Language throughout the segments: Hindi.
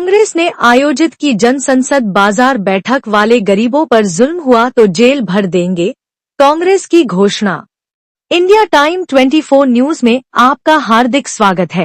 कांग्रेस ने आयोजित की जनसंसद बाजार बैठक वाले गरीबों पर जुल्म हुआ तो जेल भर देंगे, कांग्रेस की घोषणा। इंडिया टाइम 24 न्यूज में आपका हार्दिक स्वागत है।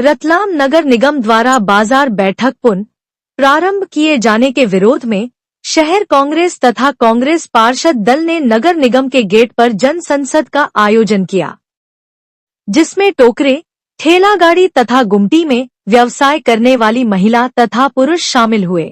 रतलाम नगर निगम द्वारा बाजार बैठक पुनः प्रारंभ किए जाने के विरोध में शहर कांग्रेस तथा कांग्रेस पार्षद दल ने नगर निगम के गेट पर जनसंसद का आयोजन किया, जिसमें टोकरे, ठेला गाड़ी तथा गुमटी में व्यवसाय करने वाली महिला तथा पुरुष शामिल हुए।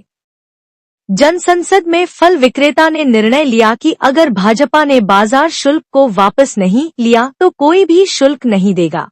जनसंसद में फल विक्रेता ने निर्णय लिया कि अगर भाजपा ने बाजार शुल्क को वापस नहीं लिया तो कोई भी शुल्क नहीं देगा।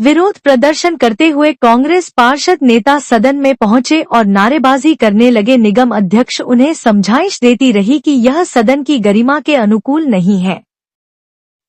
विरोध प्रदर्शन करते हुए कांग्रेस पार्षद नेता सदन में पहुंचे और नारेबाजी करने लगे। निगम अध्यक्ष उन्हें समझाइश देती रही कि यह सदन की गरिमा के अनुकूल नहीं है,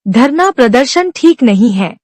धरना प्रदर्शन ठीक नहीं है।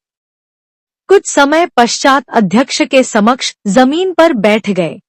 कुछ समय पश्चात अध्यक्ष के समक्ष जमीन पर बैठ गए।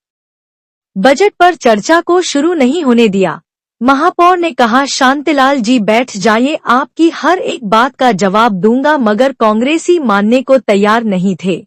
बजट पर चर्चा को शुरू नहीं होने दिया। महापौर ने कहा, शांतिलाल जी बैठ जाइए, आपकी हर एक बात का जवाब दूंगा, मगर कांग्रेसी मानने को तैयार नहीं थे।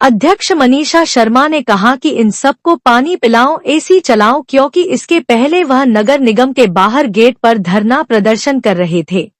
अध्यक्ष मनीषा शर्मा ने कहा कि इन सबको पानी पिलाओ, एसी चलाओ, क्योंकि इसके पहले वह नगर निगम के बाहर गेट पर धरना प्रदर्शन कर रहे थे।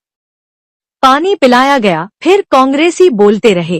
पानी पिलाया गया, फिर कांग्रेसी बोलते रहे।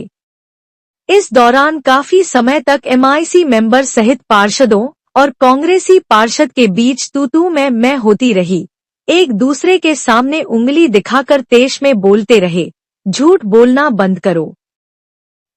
इस दौरान काफी समय तक एमआईसी मेंबर सहित पार्षदों और कांग्रेसी पार्षद के बीच तू मैं होती रही। एक दूसरे के सामने उंगली दिखाकर तेज में बोलते रहे, झूठ बोलना बंद करो।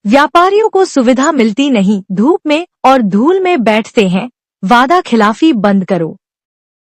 व्यापारियों को सुविधा मिलती नहीं, धूप में और धूल में बैठते हैं, वादा खिलाफी बंद करो।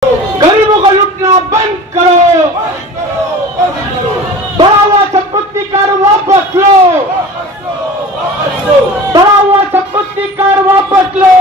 गरीबों को लूटना बंद करो, बढ़ा हुआ संपत्ति कर वापस लो, बढ़ा हुआ संपत्ति कर वापस लो।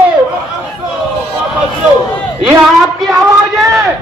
ये आपकी आवाज है,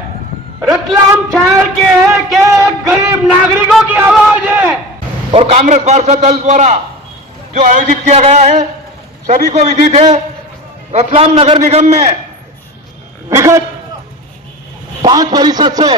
रतलाम शहर के एक गरीब नागरिकों की आवाज है। और कांग्रेस पार्षद दल द्वारा जो आयोजित किया गया है, सभी को विदित है। रतलाम नगर निगम में विगत 5 परिषद से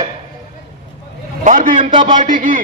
भारतीय जनता पार्टी की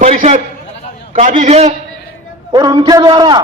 परिषद काबिज है और उनके द्वारा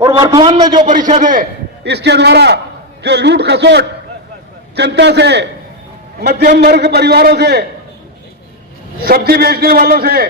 और वर्तमान में जो परिषद है, इसके द्वारा जो लूट खसोट जनता से, मध्यम वर्ग परिवारों से, सब्जी बेचने वालों से,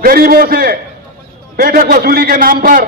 गरीबों से बैठक वसूली के नाम पर,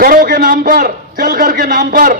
करों के नाम पर, जल कर के नाम पर,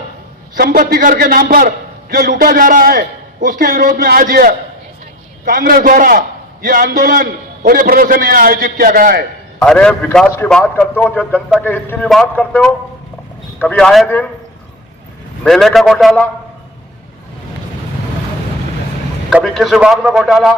संपत्ति कर के नाम पर जो लूटा जा रहा है, उसके विरोध में आज ये कांग्रेस द्वारा ये आंदोलन और ये प्रदर्शन यहाँ आयोजित किया गया है। अरे विकास की बात करते हो, जो जनता के हित की भी बात करते हो, कभी आए दिन मेले का घोटाला, कभी किस विभाग में घोटाला।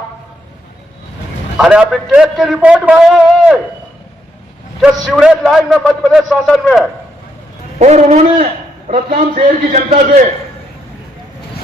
अरे अभी केक की रिपोर्ट में आया है कि सीवरेज लाइन में मध्य प्रदेश शासन में, और उन्होंने रतलाम शहर की जनता से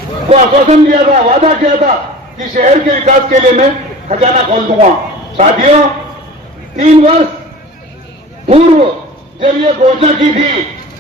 को आश्वासन दिया था, वादा किया था कि शहर के विकास के लिए मैं खजाना खोल दूंगा। साथियों, 3 वर्ष पूर्व जब ये घोषणा की थी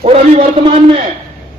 और अभी वर्तमान में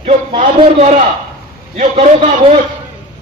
जो महापौर द्वारा ये करों का बोझ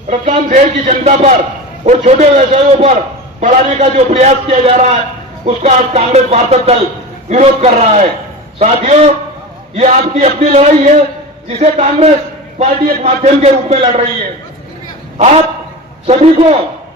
रतलाम शहर की जनता पर और छोटे व्यवसायियों पर बढ़ाने का जो प्रयास किया जा रहा है, उसका आज कांग्रेस पार्षद दल विरोध कर रहा है। साथियों, ये आपकी अपनी लड़ाई है, जिसे कांग्रेस पार्टी एक माध्यम के रूप में लड़ रही है। आप सभी को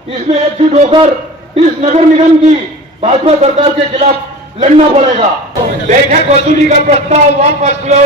इसमें एकजुट होकर इस नगर निगम की भाजपा सरकार के खिलाफ लड़ना पड़ेगा। बैठक वसूली का प्रस्ताव वापस लो,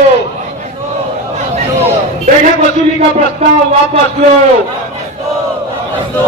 बैठक वसूली का प्रस्ताव वापस लो।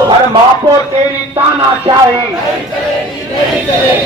अरे महापौर तेरी तानाशाही,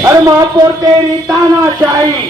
अरे महापौर तेरी तानाशाही,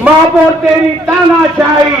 महापौर तेरी तानाशाही।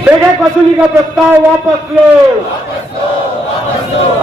बैठक वसूली का प्रस्ताव वापस लो,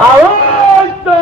आवाज दो,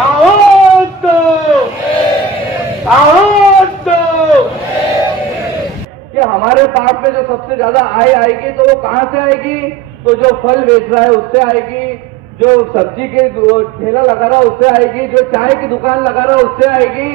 आवाज दो, आवाज दो। कि हमारे पास में जो सबसे ज्यादा आय आएगी तो वो कहां से आएगी? तो जो फल बेच रहा है उससे आएगी, जो सब्जी के ठेला लगा रहा है उससे आएगी, जो चाय की दुकान लगा रहा है उससे आएगी।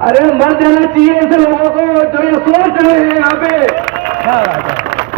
अरे मर जाना चाहिए ऐसे लोगों को जो ये सोच रहे हैं यहाँ पे,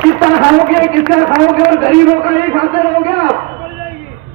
कितना खाओगे, कितना खाओगे, और गरीबों का ही खाते रहोगे आप।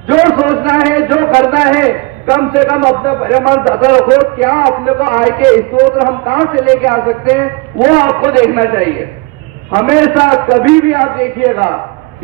जो सोचना है, जो करना है, कम से कम अपना परिमाण ज्यादा रखो। क्या अपने को आय के स्रोत हम कहां से लेके आ सकते हैं वो आपको देखना चाहिए। हमेशा कभी भी आप देखिएगा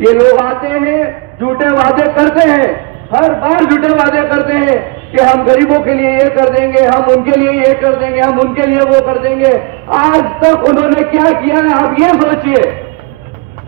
ये लोग आते हैं, झूठे वादे करते हैं, हर बार झूठे वादे करते हैं कि हम गरीबों के लिए ये कर देंगे, हम उनके लिए ये कर देंगे, हम उनके लिए वो कर देंगे। आज तक उन्होंने क्या किया है आप ये सोचिए।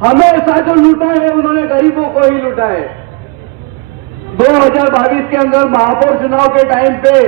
हमेशा जो लूटा है उन्होंने गरीबों को ही लूटा है। 2022 के अंदर महापौर चुनाव के टाइम पे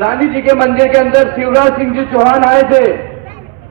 रानी जी के मंदिर के अंदर शिवराज सिंह जी चौहान आए थे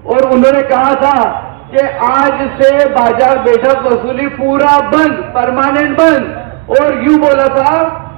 और उन्होंने कहा था कि आज से बाजार बैठक वसूली पूरा बंद, परमानेंट बंद। और यूं बोला था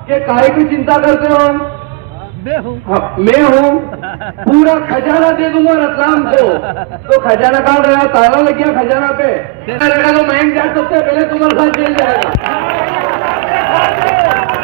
कि काहे की चिंता करते हो, मैं हूं, पूरा खजाना दे दूंगा रतलाम को। तो खजाना कहां गया, ताला लग गया खजाना पे। रहेगा तो मयंक जाट सबसे पहले तुम्हारे साथ जेल जाएगा।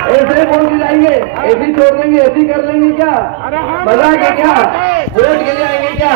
ऐसे ही बोल के जाएंगे, ऐसे ही छोड़ देंगे, ऐसे ही कर लेंगे क्या, मजाक है क्या, वोट के लिए आएंगे क्या।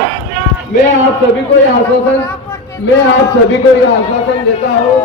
मैं आप सभी को यह आश्वासन देता हूँ,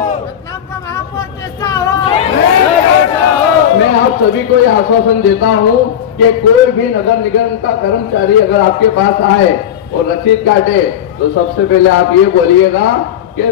मैं आप सभी को यह आश्वासन देता हूं कि कोई भी नगर निगम का कर्मचारी अगर आपके पास आए और रसीद काटे तो सबसे पहले आप ये बोलिएगा कि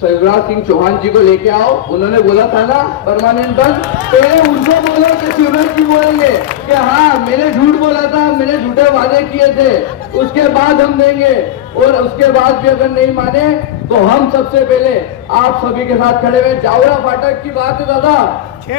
शिवराज सिंह चौहान जी को लेके आओ। उन्होंने बोला था ना परमानेंट बंद, पहले उनको बोलो कि शिवराज जी बोलेंगे कि हाँ मैंने झूठ बोला था, मैंने झूठे वादे किए थे, उसके बाद हम देंगे। और उसके बाद भी अगर नहीं माने तो हम सबसे पहले आप सभी के साथ खड़े हुए। जावरा फाटक की बात है दादा,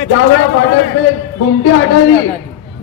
जावरा फाटक पे घुमटे हटा दी,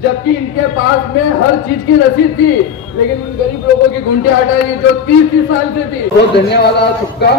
जबकि इनके पास में हर चीज की रसीद थी, लेकिन उन गरीब लोगों की घुंटे हटा दी जो 30 साल से थी। बहुत धन्यवाद सबका।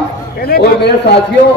और मेरे साथियों,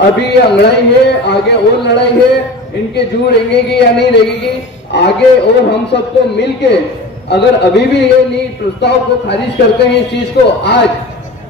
अभी ये लड़ाई है, आगे और लड़ाई है, इनके जू रहेंगी या नहीं रहेगी आगे। और हम सबको मिलके अगर अभी भी ये नहीं प्रस्ताव को खारिज करते हैं, इस चीज को आज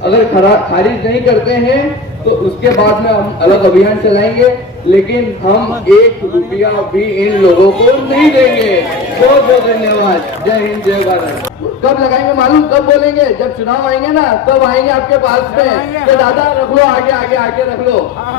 अगर खारिज नहीं करते हैं तो उसके बाद में हम अलग अभियान चलाएंगे, लेकिन हम 1 रुपया भी इन लोगों को नहीं देंगे। बहुत बहुत धन्यवाद। जय हिंद, जय भारत। कब लगाएंगे मालूम, कब बोलेंगे, जब चुनाव आएंगे ना तब आएंगे आपके पास में कि दादा रख लो, आगे आगे आगे रख लो।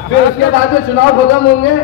फिर उसके बाद में चुनाव खत्म होंगे,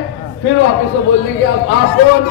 फिर वापिस से बोल देंगे आप कौन।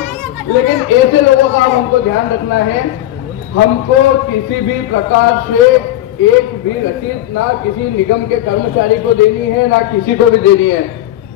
लेकिन ऐसे लोगों का हमको ध्यान रखना है। हमको किसी भी प्रकार से एक भी रसीद ना किसी निगम के कर्मचारी को देनी है, ना किसी को भी देनी है।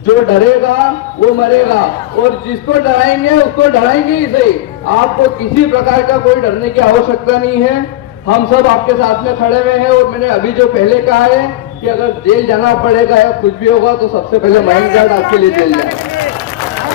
जो डरेगा वो मरेगा, और जिसको डराएंगे उसको डराएंगे ही सही। आपको किसी प्रकार का कोई डरने की आवश्यकता नहीं है। हम सब आपके साथ में खड़े हुए हैं। और मैंने अभी जो पहले कहा है कि अगर जेल जाना पड़ेगा या कुछ भी होगा तो सबसे पहले मयंक जाट आपके लिए जेल जाए।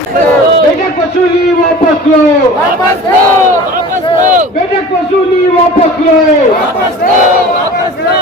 बेटे वसूली वापस लो, वापस लो, वापस लो। बेटे वसूली वापस लो, वापस लो, वापस लो।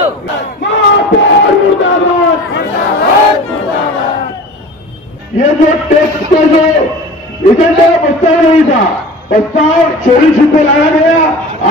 महापौर मुर्दाबाद, मुर्दाबाद, मुर्दाबाद। ये जो टेक्स्ट का जो एजेंडा प्रस्ताव नहीं था, प्रस्ताव चोरी छुपे लाया गया,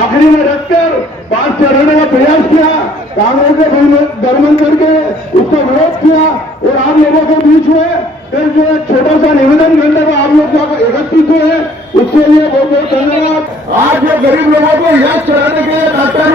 आखिरी में रखकर पास चढ़ाने का प्रयास किया, कांग्रेस ने गठबंधन करके उसका विरोध किया। और आप लोगों के बीच में फिर जो एक छोटा सा निवेदन करने का आप लोग एकत्रित हुए, उसके लिए बहुत बहुत धन्यवाद। आज जो गरीब लोगों को इलाज कराने के लिए डॉक्टर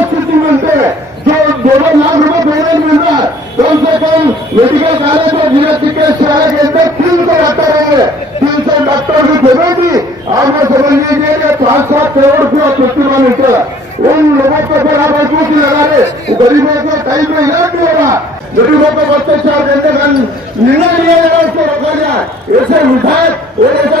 स्थिति मिलते हैं, जो 2 लाख रुपए पेमेंट मिल रहा है, कम से कम मेडिकल कॉलेज में जिला चिकित्सालय के अंदर 300 डॉक्टर होंगे, 300 डॉक्टर की पेमेंट भी आपको समझ लीजिए कि 5-7 करोड़ की प्रतिमा मिलता है। उन लोगों को फिर आप मजबूती लगा रहे, गरीबों को टाइम में इलाज नहीं होगा, गरीबों को अत्याचार करने का निर्णय लिया जाए, उसको रोका जाए। ऐसे विधायक और ऐसा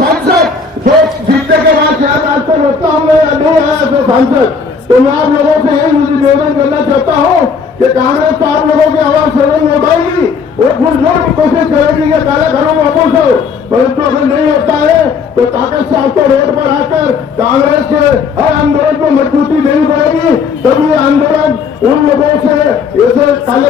सांसद जो जीतने के बाद शायद आज तक रोकता हूँ या नहीं आया ऐसे सांसद, तो मैं आप लोगों से यही निवेदन करना चाहता हूँ कि कांग्रेस तो आप लोगों की आवाज सदन में उठाएगी और पुरजोर कोशिश करेगी कि काले घरों में वापस हो, परंतु अगर नहीं होता है तो ताकत से आपको रोड पर आकर कांग्रेस के हर आंदोलन को मजबूती देनी पड़ेगी। तभी आंदोलन उन लोगों से ऐसे काले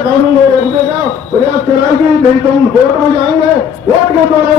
कानून को रोकने का प्रयास कराएगी, नहीं तो हम कोर्ट में जाएंगे, कोर्ट के द्वारा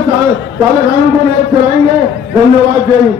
काले कानून को नहीं चलाएंगे। धन्यवाद। जय हिंद।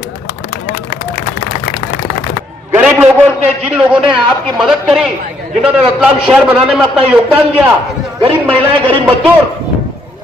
गरीब लोगों ने, जिन लोगों ने आपकी मदद करी, जिन्होंने रतलाम शहर बनाने में अपना योगदान दिया, गरीब महिलाएं, गरीब मजदूर,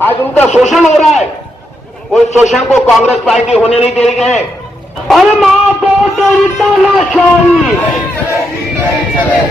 आज उनका शोषण हो रहा है। वो इस शोषण को कांग्रेस पार्टी होने नहीं दे रही है। अरे तानाशाही,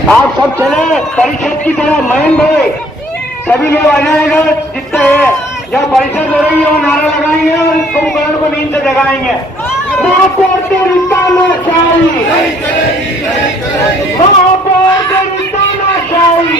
आप सब चले परिषद की तरह। मयंक भाई, सभी लोग आ जाएगा जितने हैं, जब परिषद हो रही है वो नारा लगाएंगे और कुंभकर्ण को नींद से जगाएंगे। महापौर तेरी तानाशाही, महापौर तेरी तानाशाही,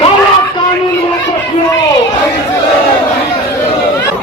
काला कानून वापस लो,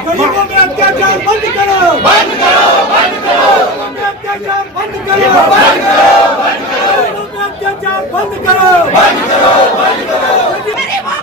गरीबों में अत्याचार बंद करो, बंद करो, बंद करो, गरीबों में अत्याचार बंद करो, बंद करो, बंद करो, गरीबों में अत्याचार बंद करो, बंद करो, बंद करो,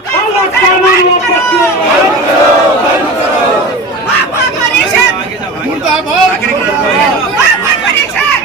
काला कानून वापस लो, बंद करो, बंद करो, मुर्दाबाद, मुर्दाबाद,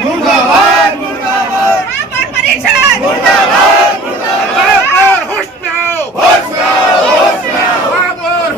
मुर्दाबाद, मुर्दाबाद, मुर्दाबाद, होश में आओ, होश में आओ, होश में आओ,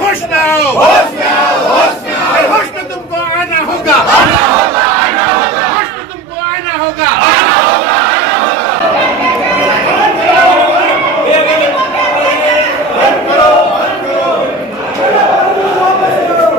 होश में आओ, होश में आओ, होश में आओ, होश में तुमको आना होगा, आना होगा, आना होगा, होश में तुमको आना होगा, आना होगा,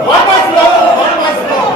वापस लो, वापस लो,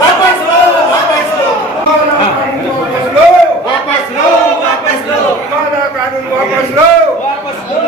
वापस लो, वापस लो, वापस लो, वापस लो, काला कानून वापस लो, वापस लो,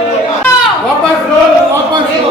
वापस लो, वापस लो।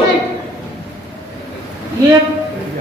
ये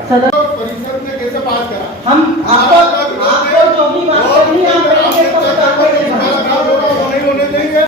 सदन परिषद ने कैसे पास करा? हम आपको जो भी बात करनी है आप करेंगे तो नहीं होने देंगे।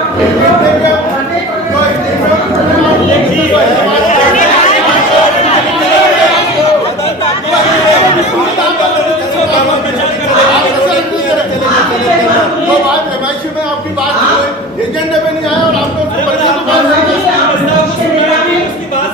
तो आज रमाइशी में आपकी बात एजेंडे में नहीं आया और आपको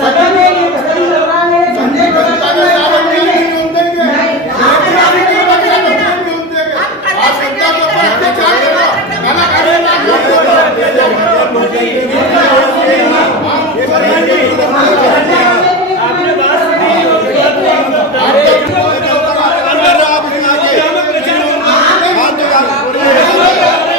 सदन में ये बदल रहा है झंडे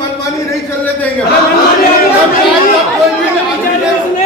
मनमानी नहीं चलने देंगे।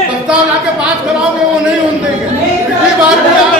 प्रस्ताव लाके पास कराओगे वो नहीं होने देंगे। पिछली बार भी आप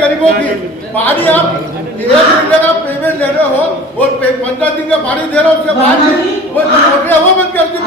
गरीबों की पानी आप 1 घंटे का पेमेंट ले रहे हो और 15 दिन का पानी दे रहे हो उसके बाद वो मोटे वो बंद कर दी।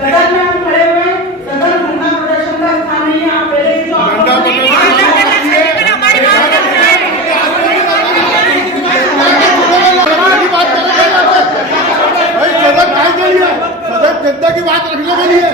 सदन में हम खड़े हुए सदन धरना प्रदर्शन का स्थान नहीं है। आप पहले ही सदन जनता की बात रखने के लिए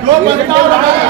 जो प्रस्ताव रखा है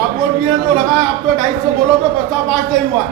आप वोट किए तो लगा आप तो 250 बोलोगे प्रस्ताव पास नहीं हुआ।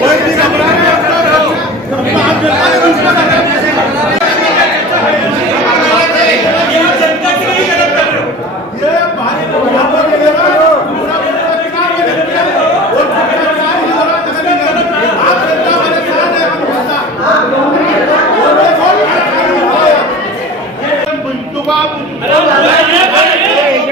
कोई भी घबरा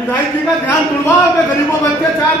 विधायक का ध्यान तुलवाओ में गरीबों बच्चे 4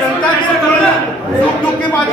जनता की सुख दुख की बात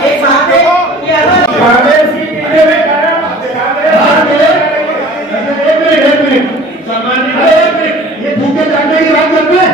ये भूखे जाने की बात करते हैं।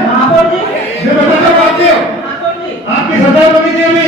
आपकी सरकार बनी थी अभी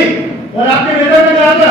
और आपके नेता ने कहा था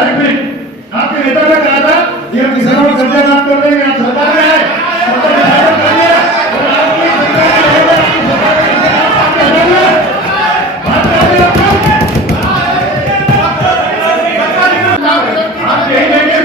आपके नेता ने कहा था कि हम किसानों को कर्जा माफ कर देंगे। आप सरकार में आए आप यही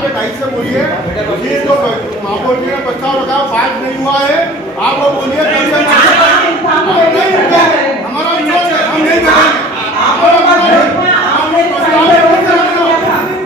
आप एक ऐसे बोलिए, ये जो महापौर जी ने प्रस्ताव रखा पास नहीं हुआ है, आप वो बोलिए हमारा विरोध है, हम नहीं करेंगे।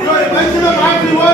जो इक्कीस में पास नहीं हुआ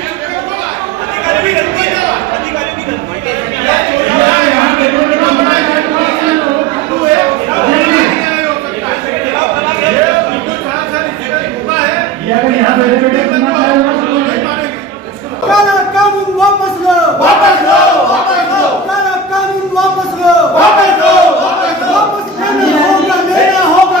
काला कानून वापस लो, वापस लो, वापस लो, काला कानून वापस लो, वापस लो, वापस लो, वापस लेना होगा, लेना होगा,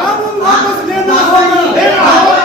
कानून वापस लेना होगा, लेना होगा।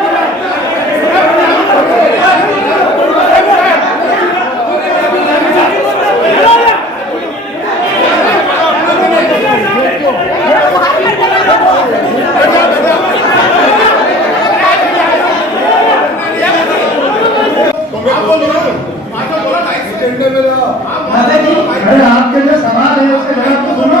अरे आपके जो सवाल है उसके जवाब तो सुनो।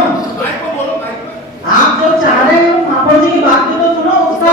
आप जो चाह रहे हो महापौर जी की बात तो सुनो, उसका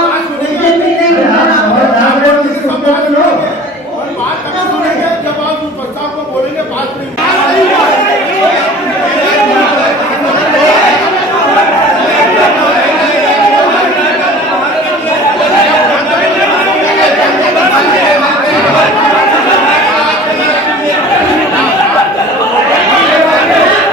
जब आप उस प्रस्ताव को बोलेंगे बात नहीं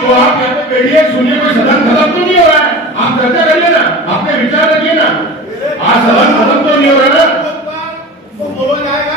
तो आप कहते बैठिए, सुनिए, कोई सदन खत्म तो नहीं हो रहा है, आप चर्चा करिए ना, आपके विचार रखिए ना। आज सदन खत्म तो नहीं हो रहा ना, बोला जाएगा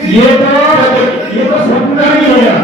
कि ये तो स्वप्न नहीं हो गया।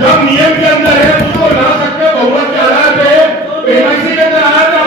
जब नियम के अंदर है उसको ला सकते हो, बहुमत के आधार पे एमआईसी के अंदर आया था,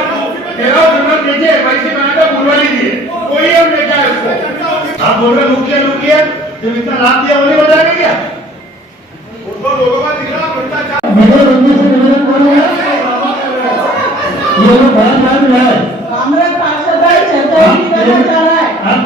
घेराव जरूरत लीजिए, एमआईसी बनाया था, बुलवा लीजिए, कोई हम देखा है उसको। आप बोल रहे रुकिए रुकिए, जब इतना लाभ दिया वो नहीं बताएंगे क्या? उसको लोगों का दिख रहा भ्रष्टाचार ये लोग बड़ा काम है। कांग्रेस पार्षद भाई चर्चा ही नहीं करना चाह रहा है, आप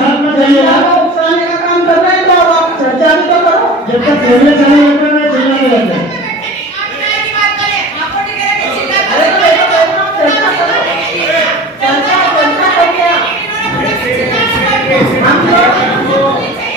साथ में जाइए, उकसाने का काम कर रहे हैं, तो आप चर्चा भी तो करो। जब तक चलने चले जाते हैं चलना नहीं रहता।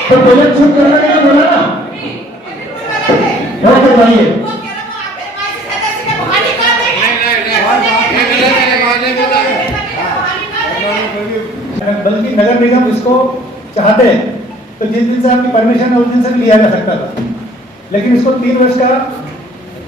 तो पहले चुप करना क्या बोला ना, और बताइए। बल्कि नगर निगम इसको चाहते तो जिस दिन से आपकी परमिशन है उस दिन से भी लिया जा सकता था, लेकिन इसको 3 वर्ष का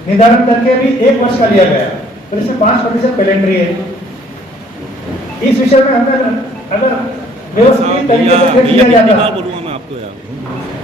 निर्धारण करके भी 1 वर्ष का लिया गया, तो इसमें 5% पेलेंट्री है। इस विषय में हमें अगर व्यवस्थित तरीके से टैक्स लिया जाता,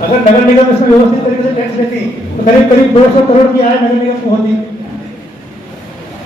अगर नगर निगम इसमें व्यवस्थित तरीके से टैक्स लेती तो करीब करीब 200 करोड़ की आय नगर निगम को होती।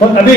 और अभी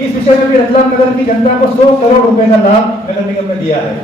इस विषय में भी रतलाम नगर की जनता को 100 करोड़ रुपए का लाभ नगर निगम ने दिया है।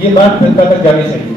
ये बात जनता तक जानी चाहिए।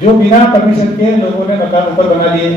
जो बिना परमिशन के लोगों ने मकान ऊपर बना लिए,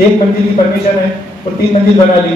1 मंजिल की परमिशन है और 3 मंजिल बना ली,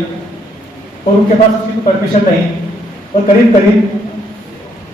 और उनके पास उसकी परमिशन नहीं, और करीब करीब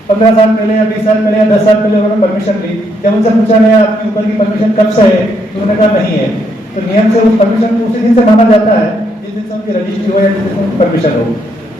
15 साल पहले या 20 साल पहले या 10 साल पहले उन्होंने परमिशन ली। जब उनसे पूछा गया आपकी ऊपर की परमिशन कब से है, तो उन्होंने कहा नहीं है। तो नियम से उस परमिशन को उसी दिन से माना जाता है जिस दिन से उनकी रजिस्ट्री हो या जिस दिन से उनकी परमिशन हो।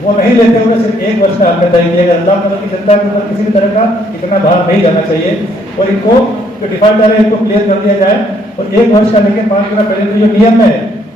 वो नहीं लेते हुए सिर्फ 1 वर्ष का हमने तय किया। रतलाम नगर की जनता के ऊपर किसी भी तरह का इतना भार नहीं जाना चाहिए, और इनको जो डिफॉल्टर है इनको क्लियर कर दिया जाए, और 1 वर्ष का लेके 5 गुना पहले जो नियम है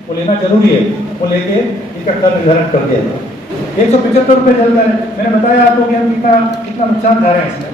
वो लेना जरूरी है, वो लेके इसका कर निर्धारण कर दिया जाए। 175 रुपए चल रहा है। मैंने बताया आपको कि हम कितना नुकसान जा रहे हैं इसमें।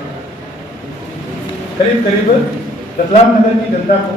करीब करीब रतलाम नगर की जनता को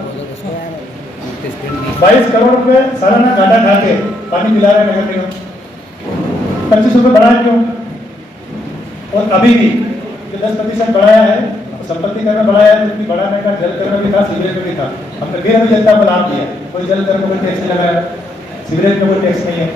22 करोड़ रुपए सालाना घाटा खा के पानी पिला रहे नगर निगम। 25 रुपए बढ़ाया क्यों? और अभी भी जो 10% बढ़ाया है संपत्ति कर में बढ़ाया तो उसकी बढ़ाने का जल कर में भी था, सीवरेज में भी था। हमने फिर अभी जनता को लाभ दिया, कोई जल कर में कोई टैक्स नहीं लगाया, सीवरेज में कोई टैक्स नहीं है,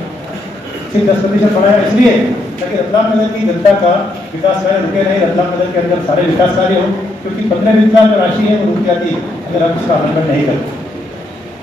सिर्फ 10% बढ़ाया इसलिए ताकि रतलाम नगर की जनता का विकास कार्य रुके नहीं, रतलाम नगर के अंदर सारे विकास कार्य हो, क्योंकि 15 दिन का जो राशि है वो रुक जाती है अगर हम उसका अमल नहीं करते।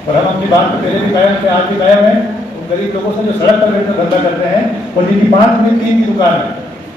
और हम अपनी बात तो पहले भी कायम थे, आज भी कायम है। उन गरीब लोगों से जो सड़क पर बैठकर धंधा करते हैं और जिनकी 5 में 3 की दुकान है,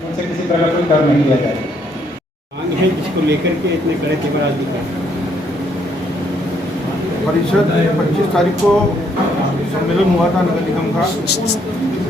उनसे किसी तरह का कोई कर नहीं लिया जाए। मांग है जिसको लेकर के इतने कड़े तेवर आज दिखा परिषद 25 तारीख को सम्मेलन हुआ था नगर निगम का,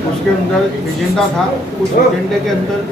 उसके अंदर एजेंडा था। उस एजेंडे के अंदर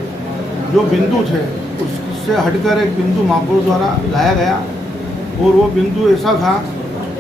जो बिंदु थे उससे हटकर एक बिंदु महापौर द्वारा लाया गया और वो बिंदु ऐसा था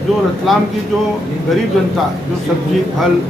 जो रतलाम की जो गरीब जनता जो सब्जी फल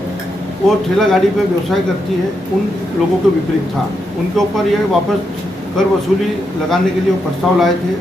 और ठेला गाड़ी पे व्यवसाय करती है उन लोगों के विपरीत था। उनके ऊपर ये वापस कर वसूली लगाने के लिए वो प्रस्ताव लाए थे।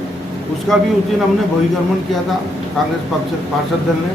उसका भी उस दिन हमने बहिर्गमन किया था कांग्रेस पक्ष पार्षद दल ने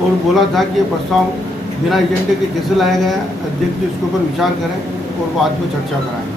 और बोला था कि ये प्रस्ताव बिना एजेंडे के कैसे लाया गया, अध्यक्ष जी इसके ऊपर विचार करें और बाद में चर्चा कराएं।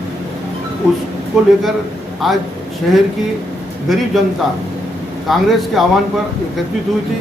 उसको लेकर आज शहर की गरीब जनता कांग्रेस के आह्वान पर एकत्रित हुई थी।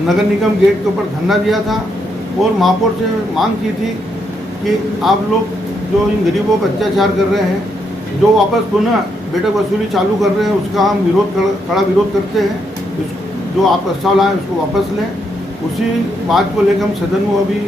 नगर निगम गेट के ऊपर धरना दिया था और महापौर से मांग की थी कि आप लोग जो इन गरीबों पर अत्याचार कर रहे हैं, जो वापस पुनः बेटक वसूली चालू कर रहे हैं, उसका हम कड़ा विरोध करते हैं। जो आप प्रस्ताव लाएँ उसको वापस लें। उसी बात को लेकर हम सदन में अभी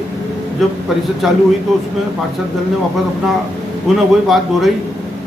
जब परिषद चालू हुई तो उसमें पार्षद दल ने वापस अपना पुनः वही बात दोहराई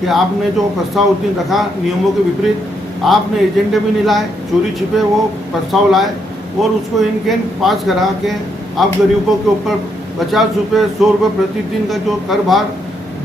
कि आपने जो प्रस्ताव उस दिन रखा नियमों के विपरीत, आपने एजेंडे भी नहीं लाए, चोरी छिपे वो प्रस्ताव लाए और उसको इनके पास करा के आप गरीबों के ऊपर 50 रुपये 100 रुपये प्रतिदिन का जो कर भार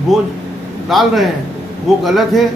बोझ डाल रहे हैं वो गलत है।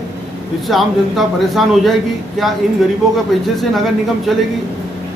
इससे आम जनता परेशान हो जाएगी। क्या इन गरीबों के पैसे से नगर निगम चलेगी?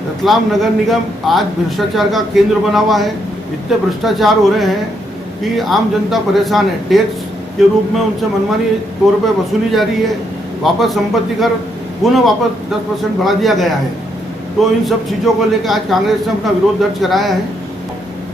रतलाम नगर निगम आज भ्रष्टाचार का केंद्र बना हुआ है। इतने भ्रष्टाचार हो रहे हैं कि आम जनता परेशान है। टैक्स के रूप में उनसे मनमानी तौर पर वसूली जा रही है। वापस संपत्ति कर पुनः वापस 10% बढ़ा दिया गया है। तो इन सब चीज़ों को लेकर आज कांग्रेस ने अपना विरोध दर्ज कराया है।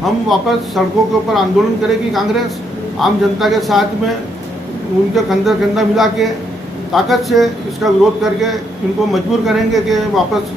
हम वापस सड़कों के ऊपर आंदोलन करेगी कांग्रेस, आम जनता के साथ में उनके कंधा कंधा मिला के ताकत से इसका विरोध करके इनको मजबूर करेंगे कि वापस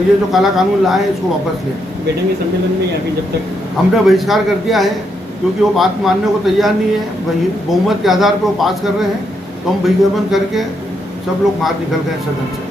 ये जो काला कानून लाए इसको वापस लें। बैठेंगे सम्मेलन में या फिर जब तक? हमने बहिष्कार कर दिया है क्योंकि वो बात मानने को तैयार नहीं है। वही बहुमत के आधार पर वो पास कर रहे हैं तो हम बहिर्गमन करके सब लोग बाहर निकल गए सदन से।